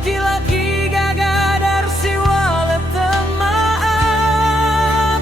laki-laki gagadar siwalet temaat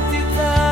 tita.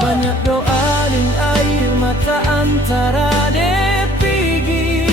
Banyak doa dan air mata antara depigi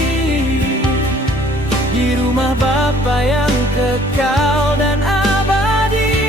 di rumah Bapa yang kekal dan abadi.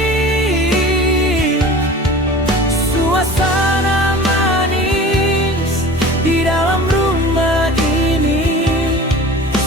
Suasana manis di dalam rumah ini,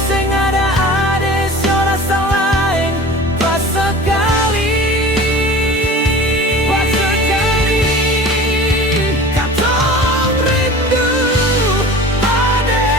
sing ada ade ora salaeng pas sekali. Katong rindu ade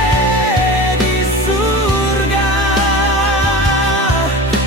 di surga.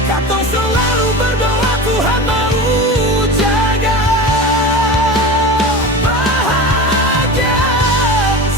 Katong selalu berdoa Tuhan mau jaga. Bahagia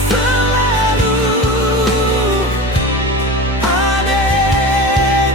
selalu ade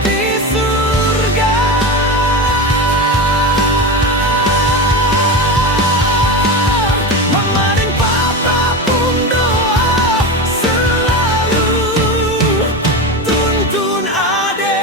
di surga. Mama dan Papa pun doa selalu tuntun ade.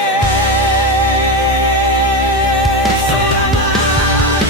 Selamat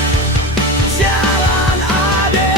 jalan ade.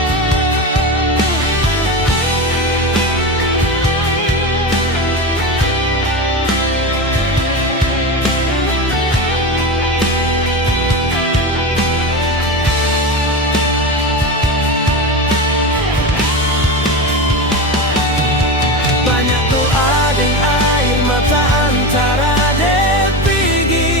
Banyak doa dan air mata antara depigi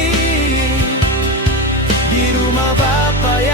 di rumah Bapa yang